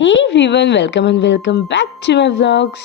Hey everyone, welcome back to my blogs.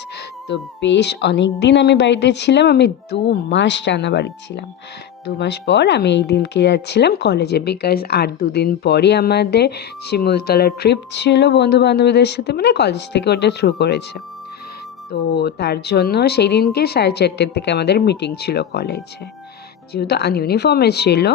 তো বেশ অনেক দিন আমি বাড়িতে ছিলাম। আমি 2 মাস টানা বাড়ি ছিলাম। 2 মাস পর আমি এই দিনকে যাচ্ছিলাম কলেজে, বিকজ আর 2 দিন পরই আমাদের শিমুলতলা ট্রিপ ছিল বন্ধু বান্ধবীদের সাথে, মানে কলেজ থেকে ওটা থ্রু করেছে। তো তার জন্য সেই দিনকে 4:30 থেকে আমাদের মিটিং ছিল কলেজে। যেহেতু আনইউনিফর্মে ছিল,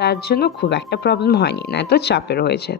তার জন্য খুব একটা প্রবলেম হয়নি, না তো চাপের হয়েছে।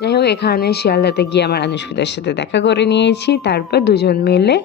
যাই হোক, এখানে শিয়ালদাতে গিয়ে আমার আনুষ্মিতার সাথে দেখা করে নিয়েছি। তারপর দুজন মিলে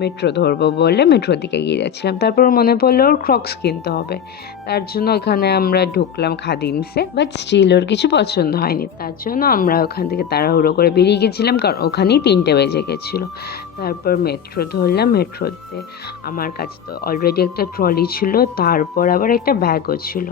মেট্রো ধরবো বলে মেট্রোর দিকে গিয়ে যাচ্ছিলাম। তারপর মনে পড়লো ওর ক্রক্স কিনতে হবে, তার জন্য ওখানে আমরা ঢুকলাম খাদিমসে। বাট স্টিল ওর কিছু পছন্দ হয়নি, তার জন্য আমরা ওখান থেকে তাড়াহুড়ো করে বেরিয়ে গেছিলাম, কারণ ওখানেই 3টে বেজে গেছিলো। তারপর মেট্রো ধরলাম। মেট্রোতে আমার কাছে তো অলরেডি একটা ট্রলি ছিল, তারপর আবার একটা ব্যাগও ছিল।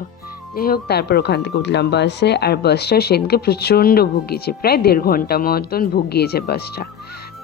যাই হোক, তারপর ওখান থেকে উঠলাম বাসে। আর বাসটা সেদিনকে প্রচণ্ড ভুগিয়েছে, প্রায় 1.5 ঘন্টা মতন ভুগিয়েছে বাসটা।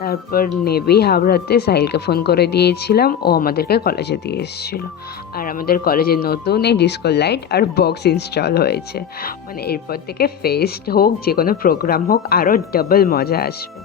তারপর নেবেই হাওড়াতে সাহিলকে ফোন করে দিয়েছিলাম, ও আমাদেরকে কলেজে দিয়ে এসেছিলো। আর আমাদের কলেজে নতুন এই ডিস্কো লাইট আর বক্স ইনস্টল হয়েছে, মানে এরপর থেকে ফেস্ট হোক, যে কোনো প্রোগ্রাম হোক, আরও ডাবল মজা আসবে।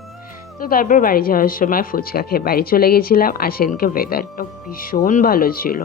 তো তারপর বাড়ি যাওয়ার সময় ফুচকা খেয়ে বাড়ি চলে গেছিলাম। আর সেদিনকে ওয়েদারটা ভীষণ ভালো ছিল,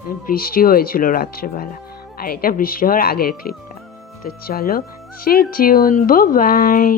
মানে বৃষ্টি হয়েছিল রাত্রেবেলা। আর এটা বৃষ্টি হওয়ার আগের ক্লিপটা। তো চলো, স্টে টিউন, বাই।